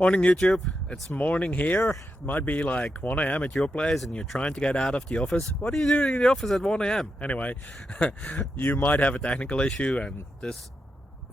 Morning YouTube, it's morning here. It might be like 1 a.m. at your place and you're trying to get out of the office. What are you doing in the office at 1 a.m.? Anyway, you might have a technical issue and this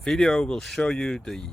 video will show you the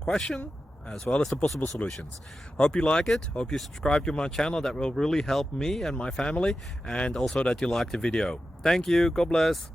question as well as the possible solutions. Hope you like it, hope you subscribe to my channel. That will really help me and my family, and also that you like the video. Thank you, God bless.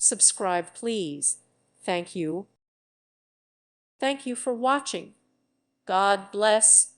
Subscribe, please. Thank you. Thank you for watching. God bless.